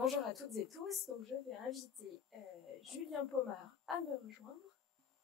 Bonjour à toutes et tous, donc je vais inviter Julien Pomard à me rejoindre.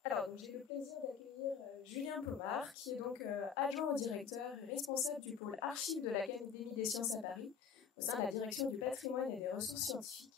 Alors, j'ai le plaisir d'accueillir Julien Pomard, qui est donc adjoint au directeur et responsable du pôle archives de l'Académie des sciences à Paris, au sein de la direction du patrimoine et des ressources scientifiques.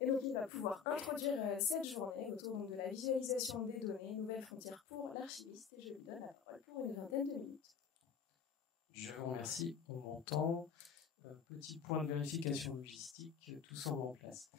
Et donc, il va pouvoir introduire cette journée autour donc, de la visualisation des données, nouvelles frontières pour l'archiviste, et je lui donne la parole pour une vingtaine de minutes. Je vous remercie, on m'entend. Petit point de vérification logistique, tout semble en place.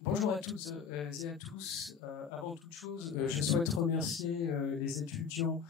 Bonjour à toutes et à tous. Avant toute chose, je souhaite remercier les étudiants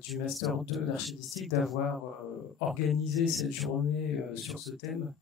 du Master 2 d'archivistique d'avoir organisé cette journée sur ce thème.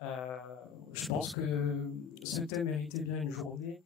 Je pense que ce thème méritait bien une journée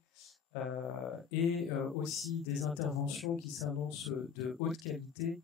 et aussi des interventions qui s'annoncent de haute qualité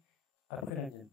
après la mienne.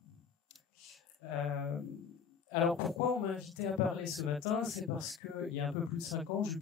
Alors pourquoi on m'a invité à parler ce matin? C'est parce qu'il y a un peu plus de 5 ans, je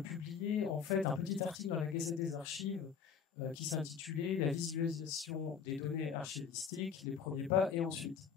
publiais en fait un petit article dans la Gazette des Archives qui s'intitulait « La visualisation des données archivistiques, les premiers pas et ensuite ».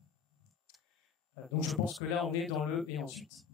Donc je pense que là on est dans le « et ensuite ».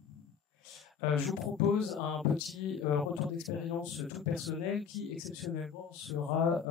Je vous propose un petit retour d'expérience tout personnel qui exceptionnellement sera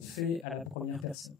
fait à la première personne.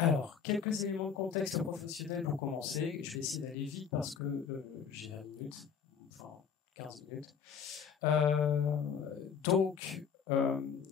Alors, quelques éléments de contexte professionnel pour commencer. Je vais essayer d'aller vite parce que j'ai 20 minutes, enfin 15 minutes.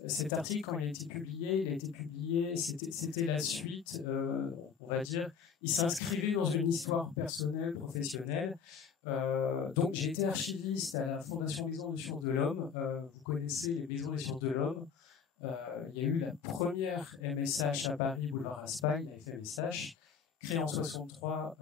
Cet article, quand il a été publié, c'était la suite, on va dire, il s'inscrivait dans une histoire personnelle, professionnelle. Donc, j'ai été archiviste à la Fondation Maison des Sciences de l'Homme. Vous connaissez les Maisons des Sciences de l'Homme. Il y a eu la première MSH à Paris, boulevard Raspail, la FMSH, créée en 1963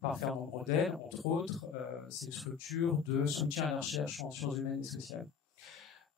par Fernand Braudel, entre autres. C'est une structure de soutien à la recherche en sciences humaines et sociales.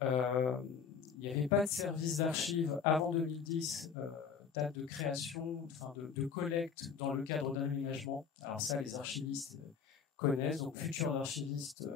Il n'y avait pas de service d'archives avant 2010, date de création, de collecte dans le cadre d'un aménagement. Alors ça, les archivistes connaissent, donc futurs archivistes,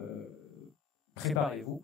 préparez-vous.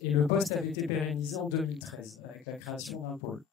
Et le poste avait été pérennisé en 2013 avec la création d'un pôle.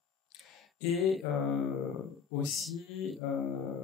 Et aussi,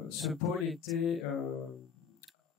ce pôle était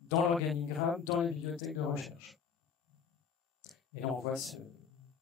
dans l'organigramme, dans la bibliothèque de recherche. Et là, on voit ce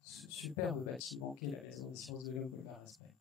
superbe bâtiment qu'est la Maison des Sciences de l'Homme de Raspail.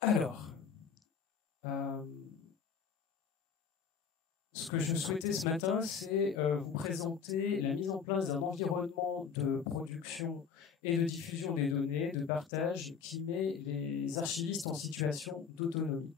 Alors, ce que je souhaitais ce matin, c'est vous présenter la mise en place d'un environnement de production et de diffusion des données, de partage, qui met les archivistes en situation d'autonomie.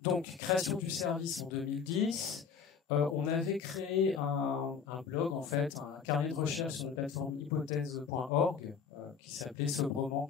Donc, création du service en 2010. On avait créé un blog, en fait, un carnet de recherche sur la plateforme hypothèse.org, qui s'appelait sobrement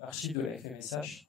l'archive de la FMSH.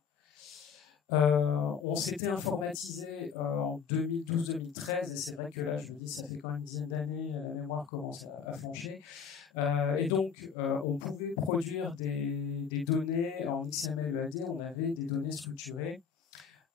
On s'était informatisé en 2012-2013, et c'est vrai que là, je me dis, ça fait quand même une dizaine d'années, la mémoire commence à flancher. Et donc, on pouvait produire des données en XML/EAD, on avait des données structurées.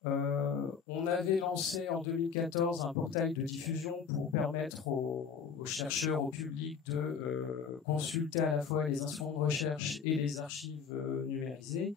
On avait lancé en 2014 un portail de diffusion pour permettre aux chercheurs, au public de consulter à la fois les instruments de recherche et les archives numérisées.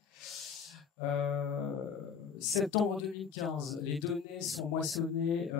Septembre 2015, les données sont moissonnées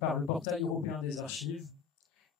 par le portail européen des archives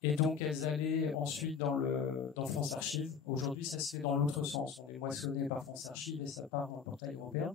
et donc elles allaient ensuite dans France Archives. Aujourd'hui, ça se fait dans l'autre sens. On est moissonné par France Archives et ça part dans le portail européen.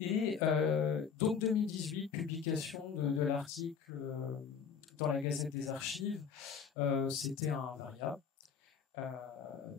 Et donc 2018, publication de l'article dans la Gazette des Archives, c'était un variable.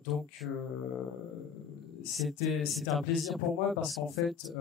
Donc c'était un plaisir pour moi parce qu'en fait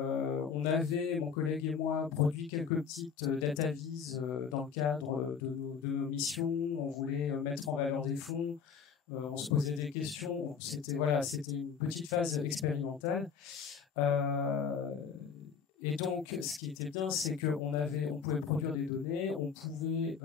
on avait, mon collègue et moi, produit quelques petites datavises dans le cadre de nos missions. On voulait mettre en valeur des fonds, on se posait des questions. C'était une petite phase expérimentale. Et donc, ce qui était bien, c'est qu'on pouvait produire des données, on pouvait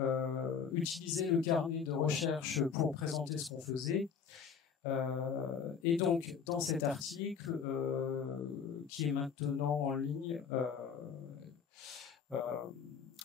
utiliser le carnet de recherche pour présenter ce qu'on faisait. Et donc, dans cet article, qui est maintenant en ligne,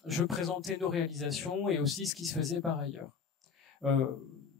je présentais nos réalisations et aussi ce qui se faisait par ailleurs.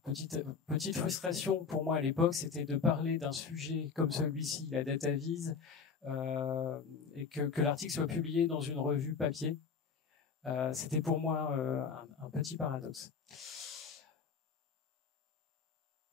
petite frustration pour moi à l'époque, c'était de parler d'un sujet comme celui-ci, la data vise, et que l'article soit publié dans une revue papier. C'était pour moi un petit paradoxe.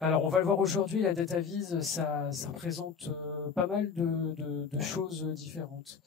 Alors, on va le voir aujourd'hui, la data vise, ça représente pas mal de choses différentes.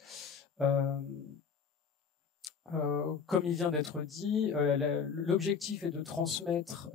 Comme il vient d'être dit, l'objectif est de transmettre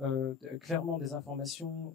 clairement des informations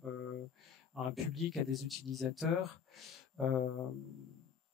à un public, à des utilisateurs.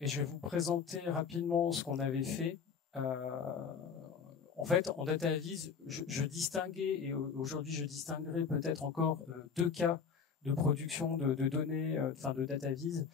Et je vais vous présenter rapidement ce qu'on avait fait. En fait, en data vise, je distinguais, et aujourd'hui je distinguerai peut-être encore deux cas de production de données, de data vise.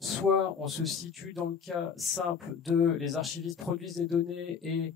Soit on se situe dans le cas simple de les archivistes produisent des données et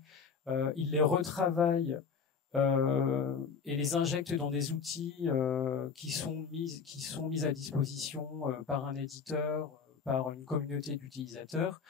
ils les retravaillent et les injectent dans des outils qui sont mis à disposition par un éditeur, par une communauté d'utilisateurs.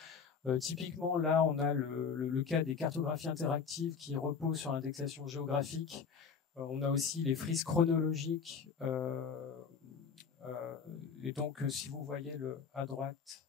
Typiquement, là, on a le cas des cartographies interactives qui reposent sur l'indexation géographique. On a aussi les frises chronologiques. Et donc, si vous voyez à droite,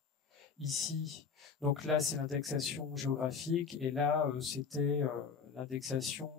ici, donc là, c'est l'indexation géographique. Et là, c'était l'indexation...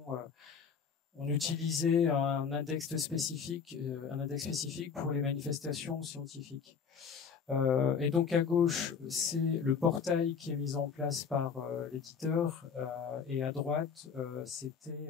on utilisait un index spécifique pour les manifestations scientifiques. Et donc à gauche, c'est le portail qui est mis en place par l'éditeur, et à droite, c'était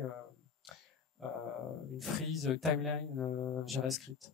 une frise timeline JavaScript.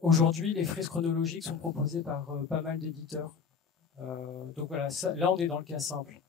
Aujourd'hui, les frises chronologiques sont proposées par pas mal d'éditeurs. Donc voilà, là on est dans le cas simple.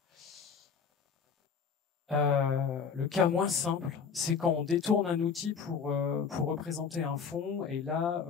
Le cas moins simple, c'est quand on détourne un outil pour représenter un fond. Et là,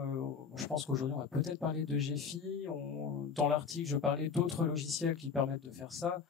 je pense qu'aujourd'hui, on va peut-être parler de Gephi. Dans l'article, je parlais d'autres logiciels qui permettent de faire ça.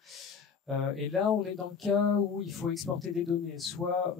Et là, on est dans le cas où il faut exporter des données. Soit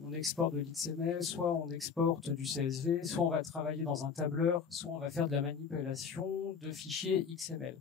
on exporte de l'XML, soit on exporte du CSV, soit on va travailler dans un tableur, soit on va faire de la manipulation de fichiers XML.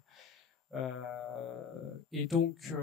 Et donc,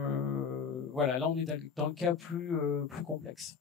voilà, là on est dans le cas plus complexe.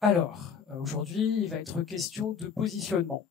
Alors, aujourd'hui, il va être question de positionnement.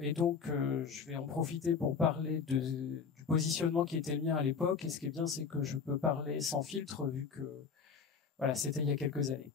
Et donc, je vais en profiter pour parler du positionnement qui était le mien à l'époque. Et ce qui est bien, c'est que je peux parler sans filtre, vu que voilà, c'était il y a quelques années.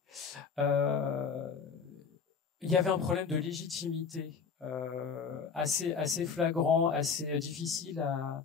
Il y avait un problème de légitimité assez flagrant, assez difficile à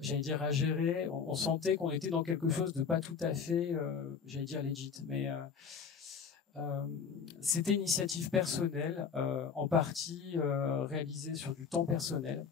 gérer. On sentait qu'on était dans quelque chose de pas tout à fait, legit, mais c'était une initiative personnelle, en partie réalisée sur du temps personnel.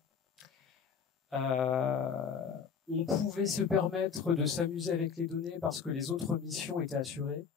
On pouvait se permettre de s'amuser avec les données parce que les autres missions étaient assurées.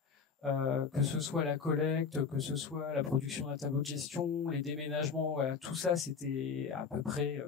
Que ce soit la collecte, que ce soit la production d'un tableau de gestion, les déménagements, voilà, tout ça c'était à peu près,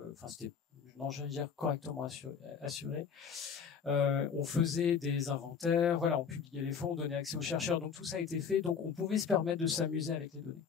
correctement assuré. On faisait des inventaires, voilà, on publiait les fonds, on donnait accès aux chercheurs, donc tout ça a été fait, donc on pouvait se permettre de s'amuser avec les données.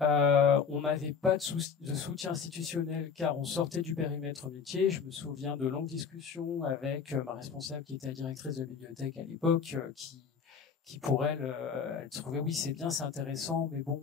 On n'avait pas de soutien institutionnel car on sortait du périmètre métier. Je me souviens de longues discussions avec ma responsable qui était la directrice de la bibliothèque à l'époque, qui pour elle, elle trouvait oui c'est bien, c'est intéressant, mais bon,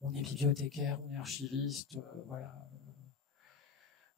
on est bibliothécaire, on est archiviste, voilà,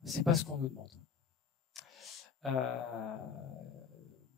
c'est pas ce qu'on nous demande.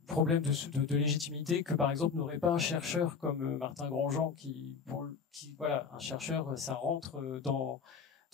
Problème de légitimité que par exemple n'aurait pas un chercheur comme Martin Grandjean qui voilà, un chercheur ça rentre dans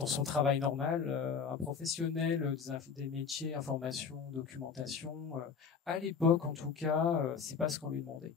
son travail normal, un professionnel des métiers, information, documentation, à l'époque en tout cas, c'est pas ce qu'on lui demandait.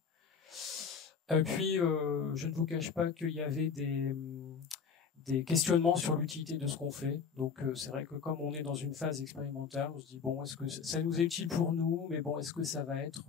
Puis, je ne vous cache pas qu'il y avait des questionnements sur l'utilité de ce qu'on fait. Donc, c'est vrai que comme on est dans une phase expérimentale, on se dit, bon, est-ce que ça nous est utile pour nous, mais bon, est-ce que ça va être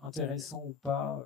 intéressant ou pas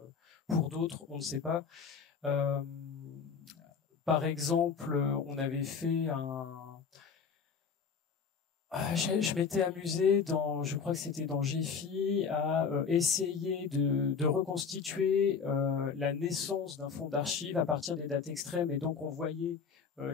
pour d'autres, on ne sait pas. Par exemple, on avait fait je m'étais amusé je crois que c'était dans Gephi, à essayer de reconstituer la naissance d'un fonds d'archives à partir des dates extrêmes, et donc on voyait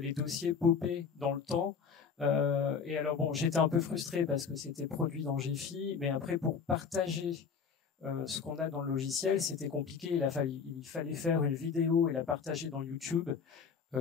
les dossiers popper dans le temps. Et alors bon, j'étais un peu frustré parce que c'était produit dans Gephi, mais après pour partager ce qu'on a dans le logiciel, c'était compliqué. Il fallait faire une vidéo et la partager dans YouTube.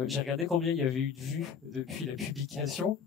J'ai regardé combien il y avait eu de vues depuis la publication.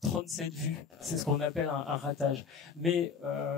37 vues, c'est ce qu'on appelle un ratage. Mais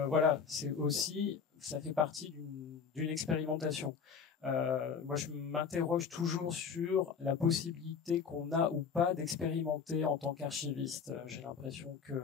voilà, c'est aussi, ça fait partie d'une expérimentation. Moi, je m'interroge toujours sur la possibilité qu'on a ou pas d'expérimenter en tant qu'archiviste. J'ai l'impression que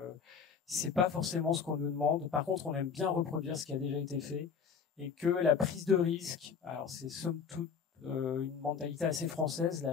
c'est pas forcément ce qu'on nous demande. Par contre, on aime bien reproduire ce qui a déjà été fait et que la prise de risque, alors c'est somme toute une mentalité assez française,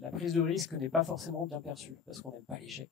la prise de risque n'est pas forcément bien perçue parce qu'on n'aime pas l'échec.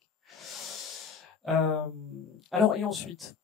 Alors, et ensuite,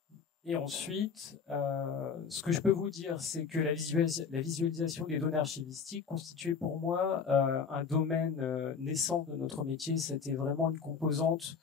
ce que je peux vous dire, c'est que la visualisation des données archivistiques constituait pour moi un domaine naissant de notre métier. C'était vraiment une composante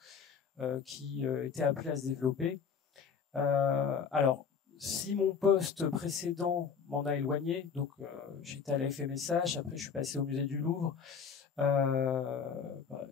qui était appelée à se développer. Alors, si mon poste précédent m'en a éloigné, donc j'étais à la FMSH, après je suis passé au musée du Louvre,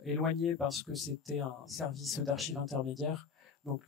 éloigné parce que c'était un service d'archives intermédiaire. Donc,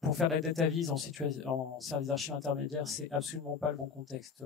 pour faire de la data vise en service d'archives intermédiaire, c'est absolument pas le bon contexte.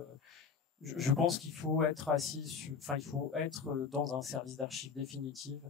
Je pense qu'il faut être il faut être dans un service d'archives définitive.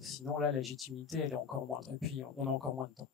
Sinon, là, la légitimité, elle est encore moindre. Et puis, on a encore moins de temps.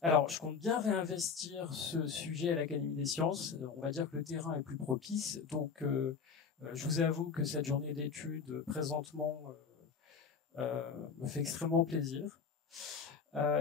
Alors, je compte bien réinvestir ce sujet à l'Académie des sciences. On va dire que le terrain est plus propice. Donc, je vous avoue que cette journée d'études, présentement, me fait extrêmement plaisir.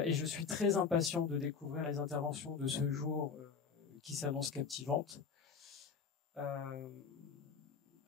Et je suis très impatient de découvrir les interventions de ce jour qui s'annoncent captivantes.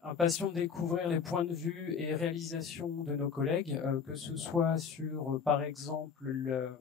Impatient de découvrir les points de vue et réalisations de nos collègues, que ce soit sur, par exemple,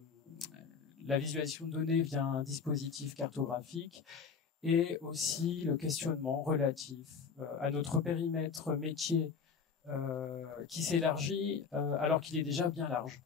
la visualisation de données via un dispositif cartographique et aussi le questionnement relatif à notre périmètre métier qui s'élargit alors qu'il est déjà bien large.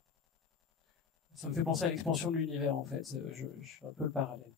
Ça me fait penser à l'expansion de l'univers, en fait. Je fais un peu le parallèle.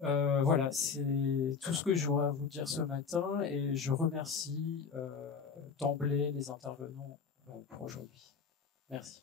Voilà, c'est tout ce que j'aurais à vous dire ce matin et je remercie d'emblée les intervenants pour aujourd'hui. Merci.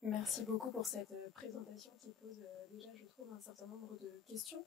Merci beaucoup pour cette présentation qui pose déjà, je trouve, un certain nombre de questions.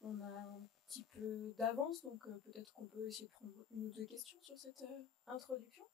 On a un petit peu d'avance, donc peut-être qu'on peut essayer de prendre une ou deux questions sur cette introduction.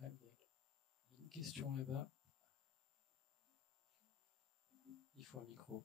Il y a une question là-bas. Il faut un micro.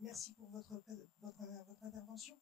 Merci pour votre intervention.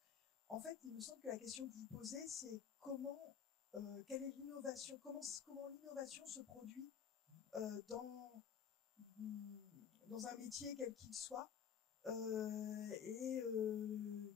En fait, il me semble que la question que vous posez, c'est quelle est l'innovation, comment l'innovation se produit dans un métier quel qu'il soit, et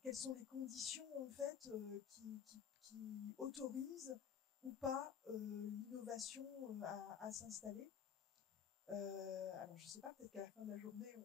quelles sont les conditions en fait qui autorisent ou pas l'innovation à s'installer. Alors, je ne sais pas, peut-être qu'à la fin de la journée,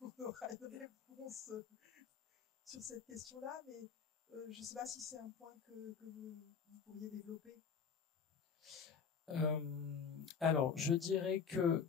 on aura une réponse sur cette question-là, mais je ne sais pas si c'est un point que vous pourriez développer. Alors, je dirais que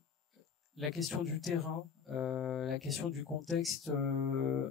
la question du terrain, la question du contexte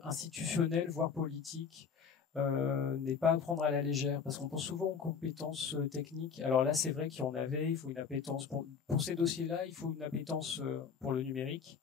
institutionnel, voire politique, n'est pas à prendre à la légère, parce qu'on pense souvent aux compétences techniques. Alors là, c'est vrai qu'il y en avait, il faut une appétence. Pour ces dossiers-là, il faut une appétence pour le numérique,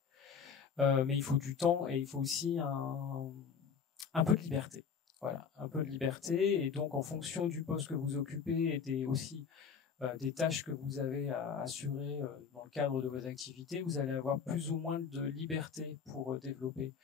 mais il faut du temps et il faut aussi un peu de liberté. Voilà, un peu de liberté, et donc en fonction du poste que vous occupez et aussi des tâches que vous avez à assurer dans le cadre de vos activités, vous allez avoir plus ou moins de liberté pour développer.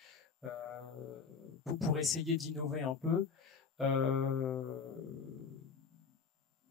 Pour essayer d'innover un peu.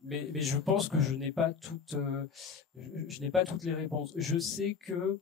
Mais je pense que je n'ai pas toutes les réponses. Je sais que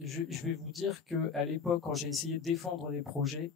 je vais vous dire qu'à l'époque, quand j'ai essayé de défendre des projets,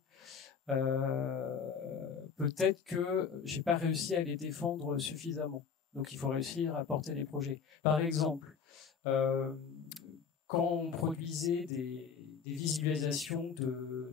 peut-être que j'ai pas réussi à les défendre suffisamment. Donc il faut réussir à porter des projets. Par exemple, quand on produisait des visualisations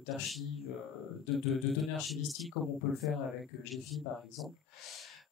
d'archives, de données archivistiques, comme on peut le faire avec Gephi par exemple,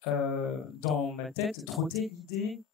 dans ma tête trottait l'idée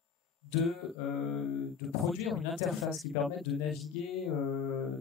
de produire une interface qui permette de naviguer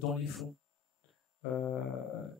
dans les fonds.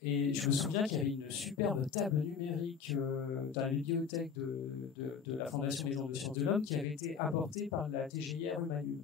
Et je me souviens qu'il y avait une superbe table numérique dans la bibliothèque de la Fondation Maison de Sciences de l'Homme qui avait été apportée par la TGIR Humanum.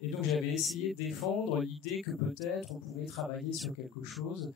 Et donc j'avais essayé de défendre l'idée que peut-être on pouvait travailler sur quelque chose.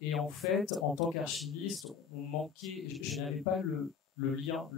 Et en fait, en tant qu'archiviste, on manquait, je n'avais pas le lien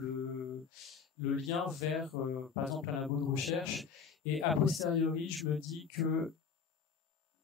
vers, par exemple, un labo de recherche. Et a posteriori, je me dis que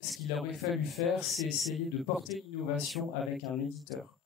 ce qu'il aurait fallu faire, c'est essayer de porter l'innovation avec un éditeur,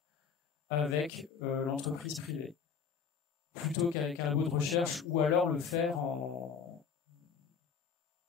avec l'entreprise privée, plutôt qu'avec un labo de recherche, ou alors le faire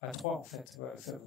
à trois, en fait,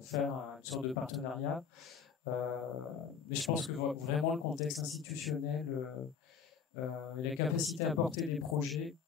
faire une sorte de partenariat. Mais je pense que vraiment le contexte institutionnel, la capacité à porter des projets,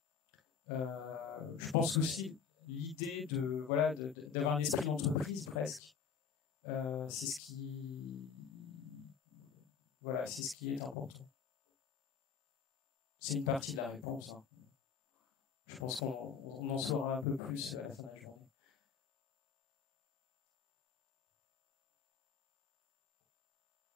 je pense aussi l'idée d'avoir un esprit d'entreprise presque, c'est ce qui est important. C'est une partie de la réponse. Hein. Je pense qu'on en saura un peu plus à la fin de la journée.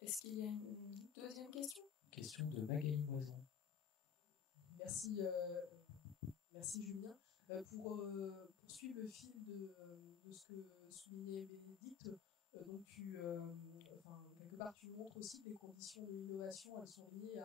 Est-ce qu'il y a une deuxième question ? Question de Magali Moison. Merci Julien. Pour poursuivre le fil de ce que soulignait Bénédicte, donc quelque part tu montres aussi que les conditions de l'innovation, elles sont liées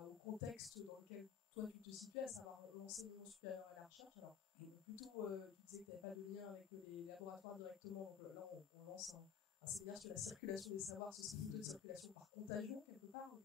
au contexte dans lequel toi tu te situes, à savoir l'enseignement supérieur et la recherche. Alors plutôt tu disais que tu n'avais pas de lien avec les laboratoires directement, donc là on lance un séminaire sur la circulation des savoirs, ceci plutôt de circulation par contagion quelque part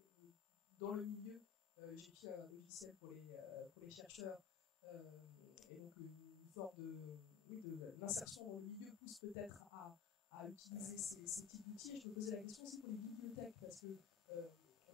dans le milieu. J'ai fait un logiciel pour les chercheurs et donc une forme l'insertion dans le milieu pousse peut-être à utiliser ces types d'outils. Et je me posais la question aussi pour les bibliothèques parce que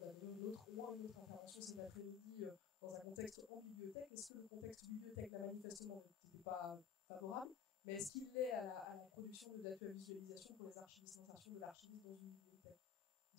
on a une autre intervention cet après-midi dans un contexte en bibliothèque. Est-ce que le contexte bibliothèque là manifestement n'était pas favorable, mais est-ce qu'il l'est à la production de data visualisation pour les archivistes, l'insertion de l'archiviste dans une bibliothèque?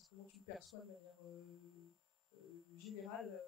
Comment tu le perçois de manière générale?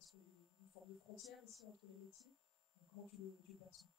Est-ce qu'il y a une forme de frontière ici entre les métiers? Comment tu le perçois?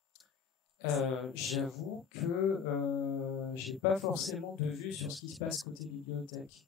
J'avoue que j'ai pas forcément de vue sur ce qui se passe côté bibliothèque.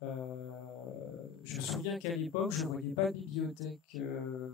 Je me souviens qu'à l'époque, je ne voyais pas de bibliothèque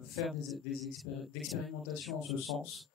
faire des expérimentations en ce sens.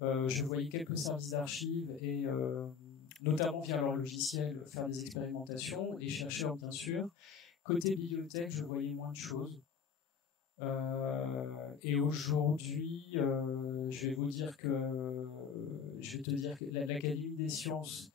Je voyais quelques services d'archives et notamment via leur logiciel faire des expérimentations, les chercheurs bien sûr. Côté bibliothèque, je voyais moins de choses. Et aujourd'hui, je vais te dire que l'Académie des sciences,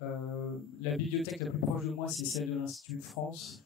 la bibliothèque la plus proche de moi, c'est celle de l'Institut de France.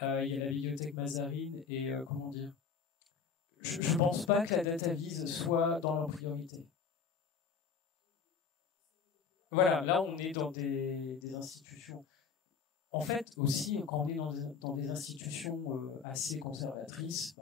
Il y a la bibliothèque Mazarine et comment dire, je ne pense pas que la DataVis soit dans leur priorité. Voilà, là on est dans des institutions. En fait, aussi, quand on est dans des institutions assez conservatrices,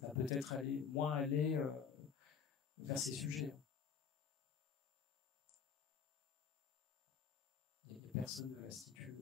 on va peut-être moins aller vers ces sujets. Il n'y a personne de l'Institut.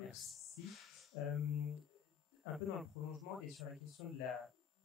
Merci. Un peu dans le prolongement et sur la question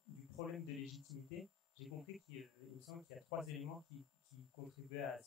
du problème de légitimité, j'ai compris qu'il me semble qu'il y a 3 éléments qui contribuaient à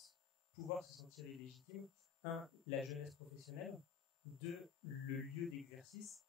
pouvoir se sentir illégitime. 1, la jeunesse professionnelle. 2, le lieu d'exercice.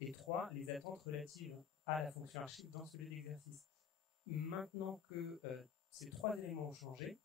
Et 3, les attentes relatives à la fonction archive dans ce lieu d'exercice. Maintenant que ces 3 éléments ont changé,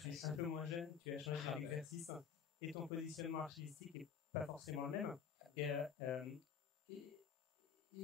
tu es un peu moins jeune, tu as changé d'exercice et ton positionnement archivistique n'est pas forcément le même.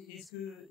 Est-ce que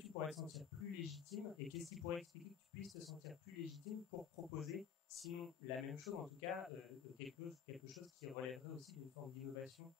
tu pourrais te sentir plus légitime et qu'est-ce qui pourrait expliquer que tu puisses te sentir plus légitime pour proposer, sinon la même chose, en tout cas quelque chose qui relèverait aussi d'une forme d'innovation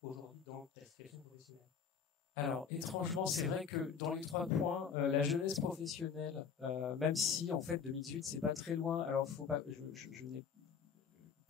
aujourd'hui dans ta situation professionnelle? Alors, étrangement, c'est vrai que dans les 3 points, la jeunesse professionnelle, même si en fait 2018 c'est pas très loin, alors faut pas,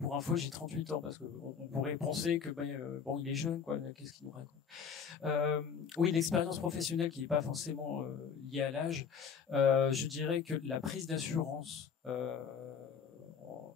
pour info, j'ai 38 ans, parce qu'on pourrait penser que bon, il est jeune, quoi, qu'est-ce qu'il nous raconte. Oui, l'expérience professionnelle qui n'est pas forcément liée à l'âge, je dirais que la prise d'assurance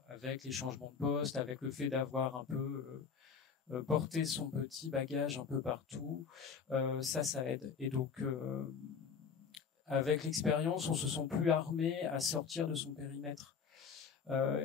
avec les changements de poste, avec le fait d'avoir un peu porté son petit bagage un peu partout, ça aide. Et donc, avec l'expérience, on se sent plus armé à sortir de son périmètre.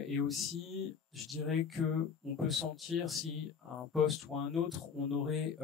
Et aussi, je dirais que on peut sentir si à un poste ou à un autre, on aurait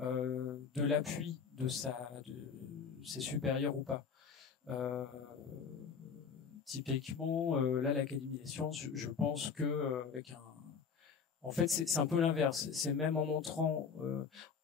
de l'appui de ses supérieurs ou pas. Typiquement, là, l'Académie des sciences, je pense que en fait, c'est un peu l'inverse. C'est même en montrant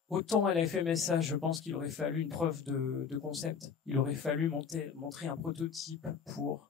autant à la FMSA, je pense qu'il aurait fallu une preuve de concept. Il aurait fallu montrer un prototype pour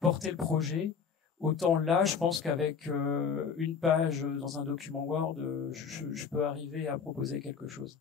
porter le projet. Autant là, je pense qu'avec une page dans un document Word, je peux arriver à proposer quelque chose.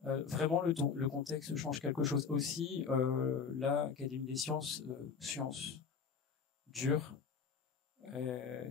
Vraiment, le contexte change quelque chose. Aussi, là, Académie des sciences, sciences dures,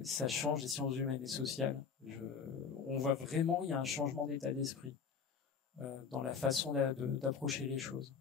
ça change les sciences humaines et sociales. On voit vraiment, il y a un changement d'état d'esprit dans la façon d'approcher les choses.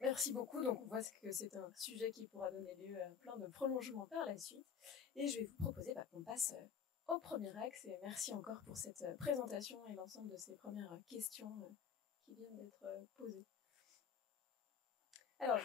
Merci beaucoup. Donc, on voit que c'est un sujet qui pourra donner lieu à plein de prolongements par la suite. Et je vais vous proposer qu'on passe au premier axe. Et merci encore pour cette présentation et l'ensemble de ces premières questions qui viennent d'être posées. Alors,